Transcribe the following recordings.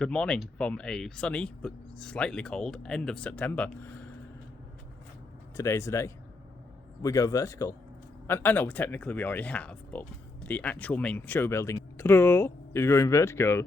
Good morning from a sunny but slightly cold end of September. Today's the day we go vertical. And I know technically we already have, but the actual main show building is going vertical.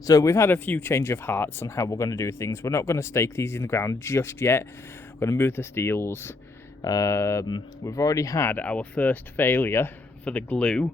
So we've had a few change of hearts on how we're going to do things. We're not going to stake these in the ground just yet. We're going to move the steels. We've already had our first failure for the glue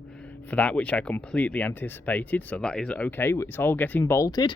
for that, which I completely anticipated, so that is okay. It's all getting bolted,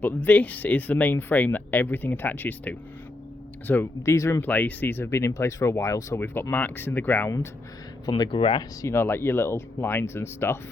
but this is the main frame that everything attaches to. So these are in place. These have been in place for a while, so we've got marks in the ground from the grass, you know, like your little lines and stuff,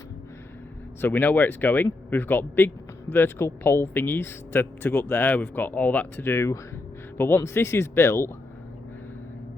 so we know where it's going. We've got big vertical pole thingies to go up there. We've got all that to do, but once this is built,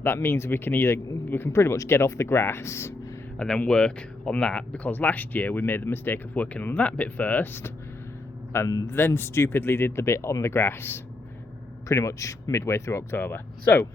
that means we can pretty much get off the grass and then work on that, because last year we made the mistake of working on that bit first and then stupidly did the bit on the grass pretty much midway through October. So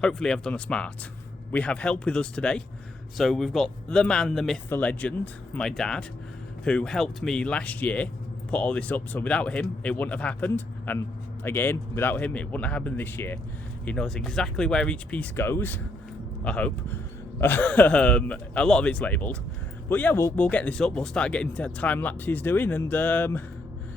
hopefully I've done a smart. We have help with us today, so we've got the man, the myth, the legend, my dad, who helped me last year put all this up. So without him it wouldn't have happened, and again without him it wouldn't have happened this year. He knows exactly where each piece goes, I hope. A lot of it's labelled, but yeah, we'll get this up. We'll start getting time lapses doing, and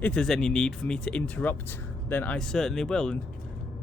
if there's any need for me to interrupt, then I certainly will. And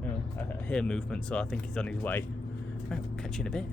you know, I hear movement, so I think he's on his way. Right, we'll catch you in a bit.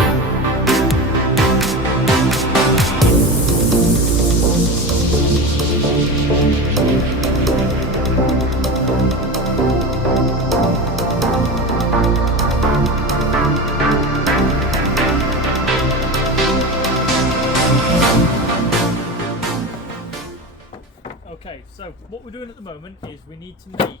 Okay, so what we're doing at the moment is we need to make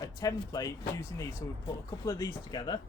a template using these. So we've put a couple of these together,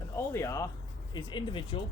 and all they are is individual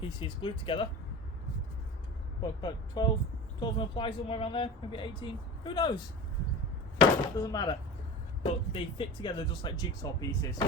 pieces glued together. About 12 mil ply, somewhere around there, maybe 18, who knows, doesn't matter, but they fit together just like jigsaw pieces.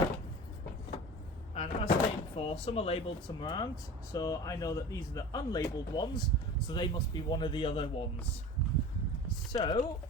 And as stated before, some are labelled, some aren't, so I know that these are the unlabelled ones, so they must be one of the other ones. So,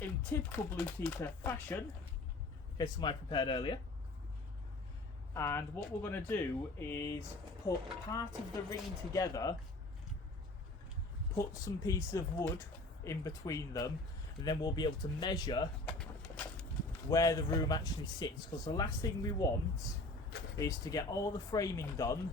in typical Bluetooth fashion, here's some I prepared earlier. And what we're going to do is put part of the ring together, put some piece of wood in between them, and then we'll be able to measure where the room actually sits. Because the last thing we want is to get all the framing done,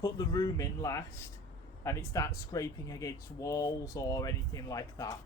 put the room in last, and it starts scraping against walls or anything like that.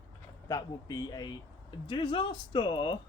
That would be a disaster.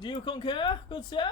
Do you concur, good sir?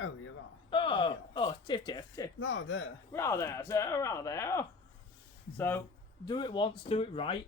Oh, you are. Oh, tiff. Rather. Rather, sir, rather. So, do it once, do it right,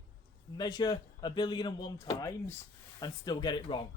measure 1,000,001 times, and still get it wrong.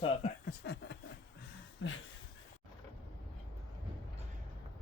Perfect.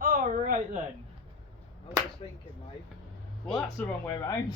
Alright then. I was thinking, mate. Well, that's the wrong way round.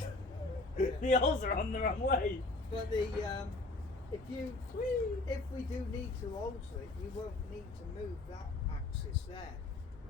The holes are on the wrong way. But if we do need to alter it, you won't need to move that axis there.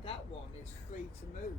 That one is free to move.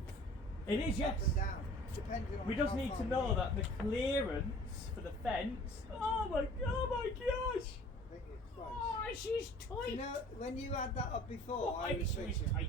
It is, yes. Up and down, depending on. We just how need far to you know need. that the clearance for the fence. Oh my gosh! I think it's close. Oh, I she's tight. You know, when you had that up before, Oh, I was she's thinking, tight.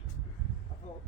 I thought,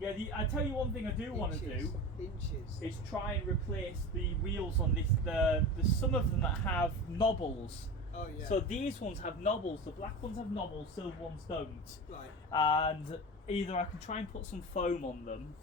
Yeah, I tell you one thing I do want to do inches. is try and replace the wheels on this. There's some of them that have knobbles. Oh yeah. So these ones have knobbles. The black ones have knobbles, silver ones don't. Right. And either I can try and put some foam on them.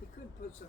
You could put some,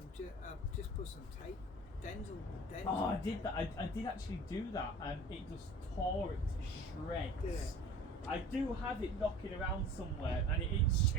just put some tape, Denzel. Oh, I did that. I did actually do that, and it just tore it to shreds. Yeah. I do have it knocking around somewhere, and it's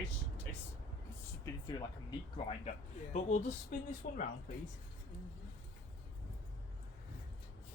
been through like a meat grinder. Yeah. But we'll just spin this one round, please.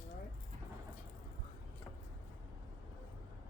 Right.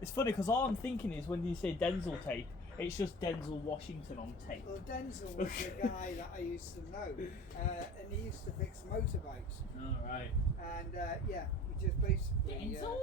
It's funny because all I'm thinking is when you say Denzel tape, it's just Denzel Washington on tape. Well, Denzel was the guy that I used to know, and he used to fix motorbikes. All right. And yeah, he just basically Denzel.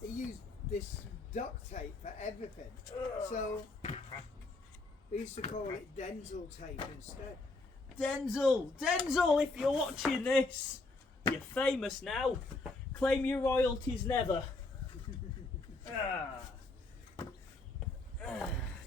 he used this duct tape for everything. So we used to call it Denzel tape instead. Denzel, if you're watching this, you're famous now. Claim your royalties never.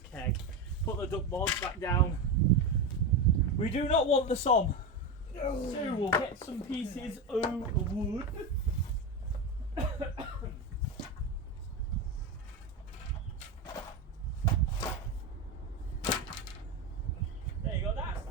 Okay, put the duck boards back down. We do not want the som. So we'll get some pieces of wood. There you go. That's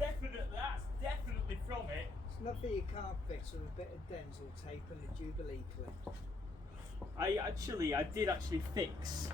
definitely from it. It's nothing you can't fix with a bit of Denzel tape and a Jubilee clip. I did actually fix.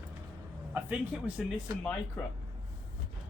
I think it was the Nissan Micra.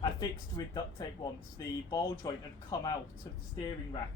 I fixed with duct tape once. The ball joint had come out of the steering rack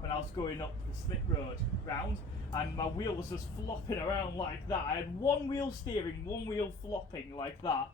when I was going up the slip road round, and my wheel was just flopping around like that. I had one wheel steering, one wheel flopping like that,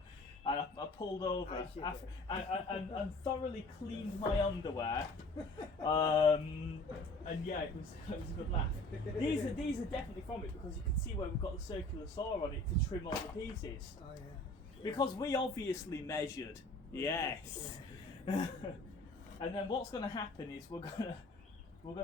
and I pulled over and thoroughly cleaned my underwear. And yeah, it was a good laugh. These are definitely from it because you can see where we've got the circular saw on it to trim all the pieces. Oh yeah. Because we obviously measured, yes. And then what's going to happen is we're gonna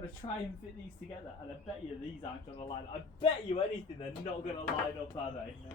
try and fit these together, and I bet you these aren't going to line up. I bet you anything they're not going to line up, are they? No.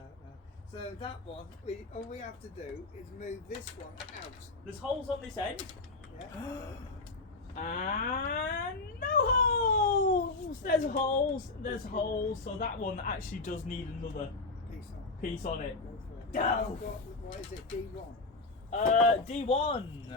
So that one, all we have to do is move this one out. There's holes on this end. Yeah. And no holes. There's holes. So that one actually does need another piece on it. Go for it. What is it? D1. D1.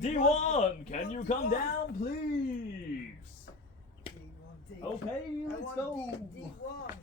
D1, can you come down, please? D1. Okay, let's go. D1.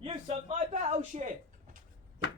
You sunk my battleship. D1.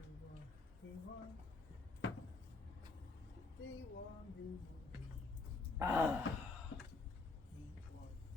Ah.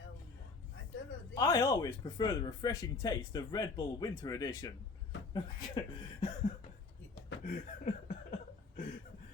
L1. I don't know. I always prefer the refreshing taste of Red Bull Winter Edition.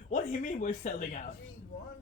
What do you mean we're selling out? G1.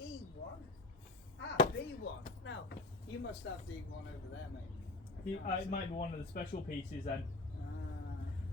E1. B1. Now, you must have D1 over there, mate. It might be one of the special pieces then.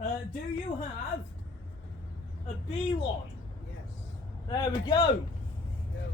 Ah. Do you have a B1? Yes. There we go. Go.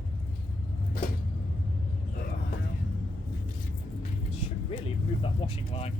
Should really move that washing line.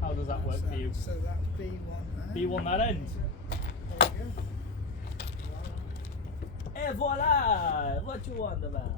How does that work for you? So that's B1 there. B1 that end. There you go. Et voila! What you want about?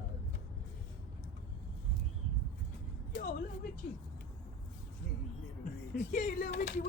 Yo, little Richie. Hey, little Richie,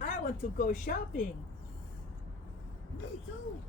I want to go shopping. Me too.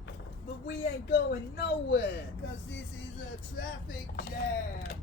But we ain't going nowhere. Because this is a traffic jam.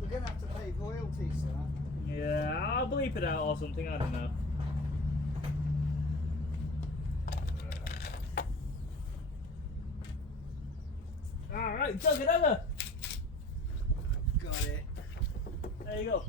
We're going to have to pay royalties for that. Yeah, I'll bleep it out or something, I don't know. Alright, Dugga. Got it. There you go,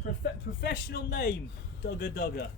professional name, Dugga.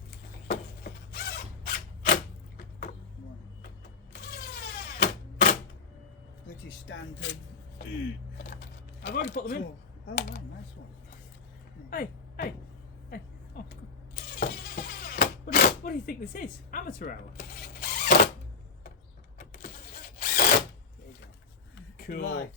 British standard. I've already put them in. Oh, right, nice one. Hey. Oh, what do you think this is? Amateur hour. There you go. Cool. Right.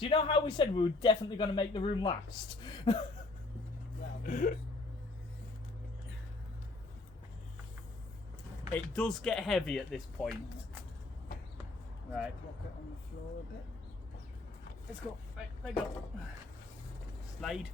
Do you know how we said we were definitely going to make the room last? Well, It does get heavy at this point. Right. block it on the floor a bit. Let's go. Right, let go. Slide.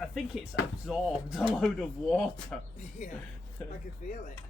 I think it's absorbed a load of water. Yeah, I could feel it.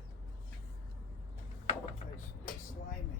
It's a bit slimy.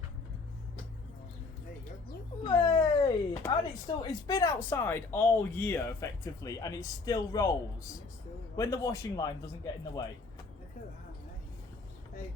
There you go. Way! And it's been outside all year effectively, and it still rolls. It's still When the washing line doesn't get in the way. Look at that, eh? Hey,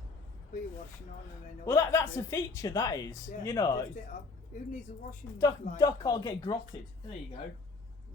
put your washing on and then. Well, that's a feature. That is, Yeah, you know. lift it up. Who needs a washing Duck line? or get grotted. There you go.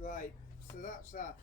Right, so that's that.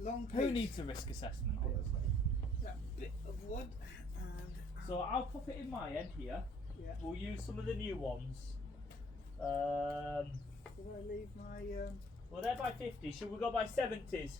Long piece. Who needs a risk assessment, honestly? That bit of wood and So I'll pop it in my end here. yeah. We'll use some of the new ones. Did I leave my Well, they're by 50. Should we go by 70s?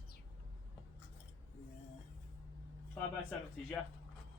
yeah, 5 by 70s, yeah?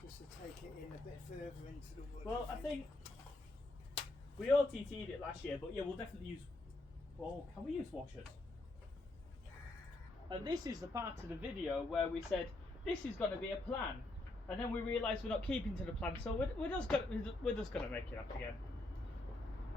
just to take it in a bit further into the wood. Well, I think we OTT'd it last year, but yeah, we'll definitely use. Oh, can we use washers? And this is the part of the video where we said this is going to be a plan, and then we realised we're not keeping to the plan, so we're just gonna make it up again,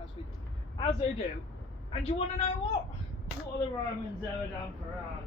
As we do. as they do. And you want to know what? What have the Romans ever done for us?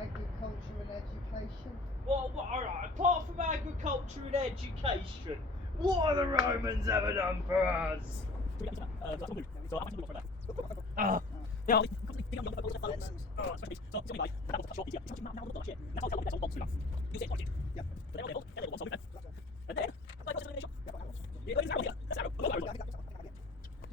Agriculture and education. Well, alright, apart from agriculture and education, what have the Romans ever done for us?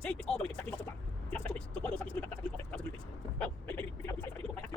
See, it's all going exactly to plan. Yeah, that's special. So why those happy to do that? That's a blue piece. Well, maybe we can have a little bit.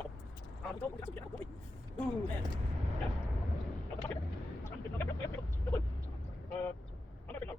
We don't get something. Ooh, man. Yeah. I'm not going to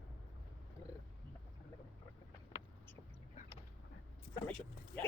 Separation. Yeah.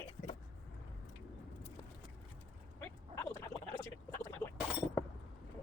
Wait, that looks like I'm doing. That looks like I'm doing.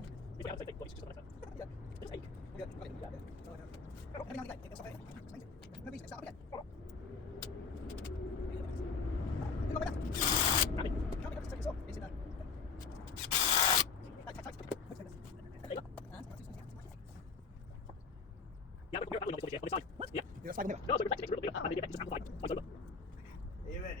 Are you ready?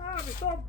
Ah, my thumb!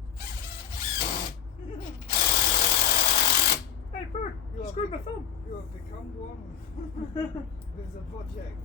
Hey, bird! You Screw my thumb! You have become one with the project.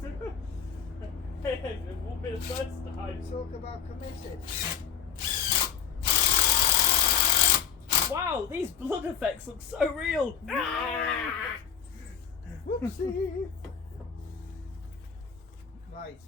Hey, it won't be the first time. Talk about committed. Wow, these blood effects look so real! Ah! Whoopsie. Right.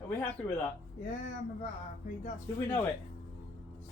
Are we happy with that? Yeah, I'm about happy. That's Do we know it?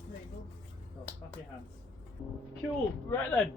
stable. Oh, clap your hands. Cool, right then.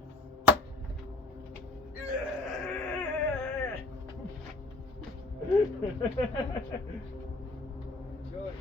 Enjoy.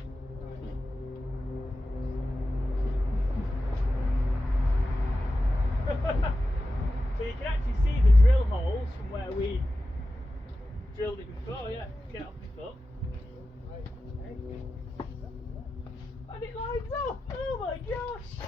So you can actually see the drill holes from where we drilled it before, yeah. Get it off my foot. And it lines up! Oh my gosh!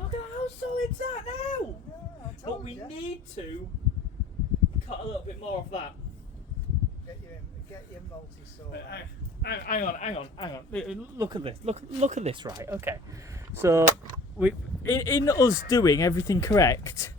Look at how solid's that now! Yeah, I But told we you. need to cut a little bit more of that. Get your multi-saw. Hang on. Look at this. Look at this, right? Okay. So we in us doing everything correct.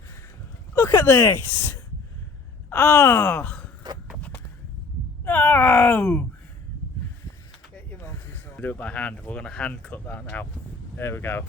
Look at this. Ah. No. Get your multi-saw. Do it by hand. We're gonna hand cut that now. There we go.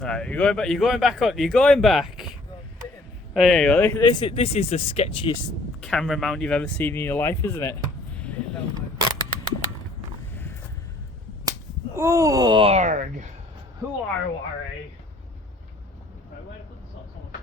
Right, you're going back. You're going back on. You're going back. Go on, bit him. There you go. This is the sketchiest camera mount you've ever seen in your life, isn't it? Bit him elbow. Org! Who are worry? Right, where to put the socks on there?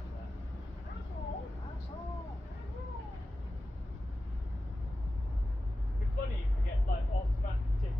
It'd be funny if we get like automatic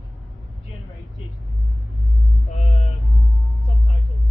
generated subtitles.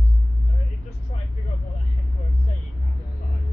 It just try and figure out what the heck we're saying half the time.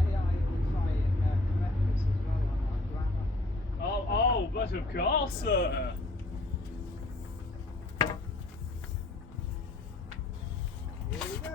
AI will try and correct this as well on our grammar. Oh, but of course, sir. Here we go.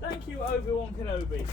Thank you, Obi-Wan Kenobi.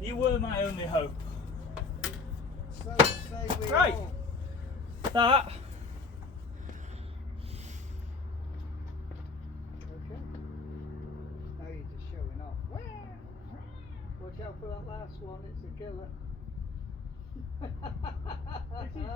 You were my only hope. So say we Right. all. That. Okay. Now you're just showing off. Watch out for that last one, it's a killer. This is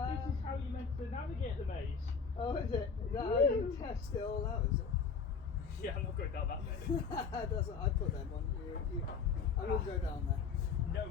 how you meant to navigate the maze. Oh, is it? Is that how you test it all out, is it? Yeah, I'm not going down that maze. That's what I put them on. I will go down there. No.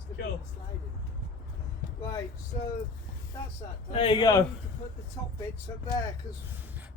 Stick Cool. on sliding. Right, so that's that. There you Now go. we need to put the top bits up there because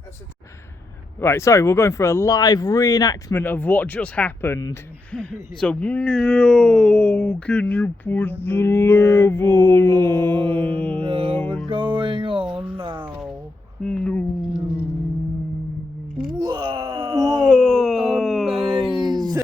that's a. Right, sorry, we're going for a live reenactment of what just happened. So, no, can you put the level on? we're going on now. No. Whoa! Amazing!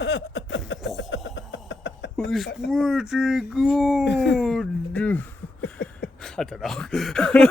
It's pretty good. I don't know.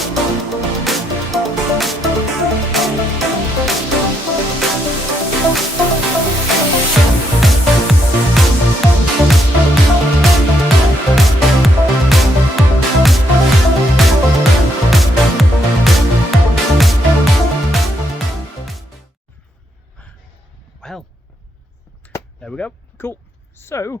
we go. Cool. So,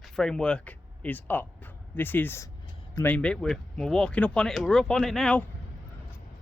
framework is up. This is the main bit. We're walking up on it. We're up on it now.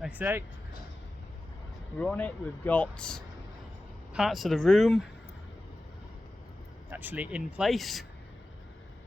Like I say, we're on it. We've got parts of the room actually in place.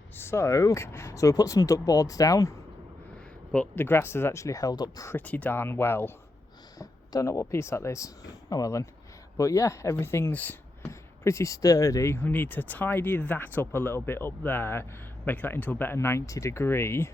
So we put some duck boards down, but the grass has actually held up pretty darn well. Don't know what piece that is. Oh well then. But yeah, everything's pretty sturdy. We need to tidy that up a little bit up there, make that into a better 90-degree.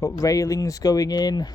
Got railings going in.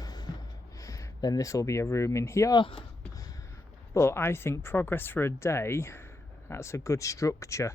Then this will be a room in here. But I think progress for a day, that's a good structure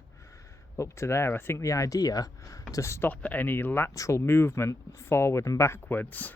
up to there. I think the idea to stop any lateral movement forward and backwards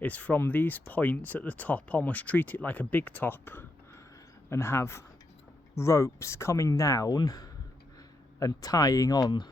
is from these points at the top, almost treat it like a big top and have ropes coming down and tying on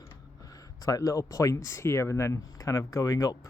to like little points here and then kind of going up,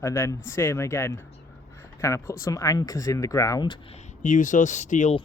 and then same again, kind of put some anchors in the ground, use those steels,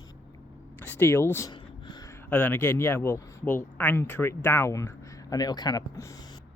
and then again, yeah, we'll anchor it down and it'll kind of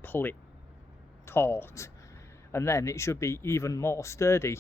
pull it taut, and then it should be even more sturdy.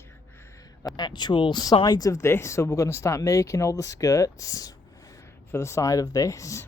Actual sides of this, so we're going to start making all the skirts for the side of this.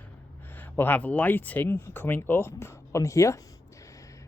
We'll have lighting coming up on here,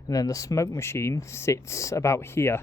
and then the smoke machine sits about here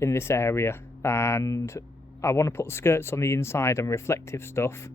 in this area, and I want to put skirts on the inside and reflective stuff,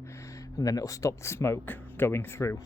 and then it'll stop the smoke going through.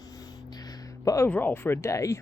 But overall, for a day,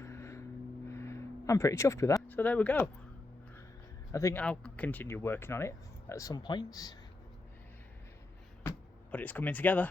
I'm pretty chuffed with that. So there we go. I think I'll continue working on it at some points, but it's coming together.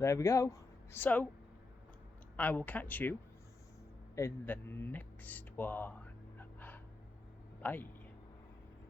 There we go. So I will catch you in the next one. Bye.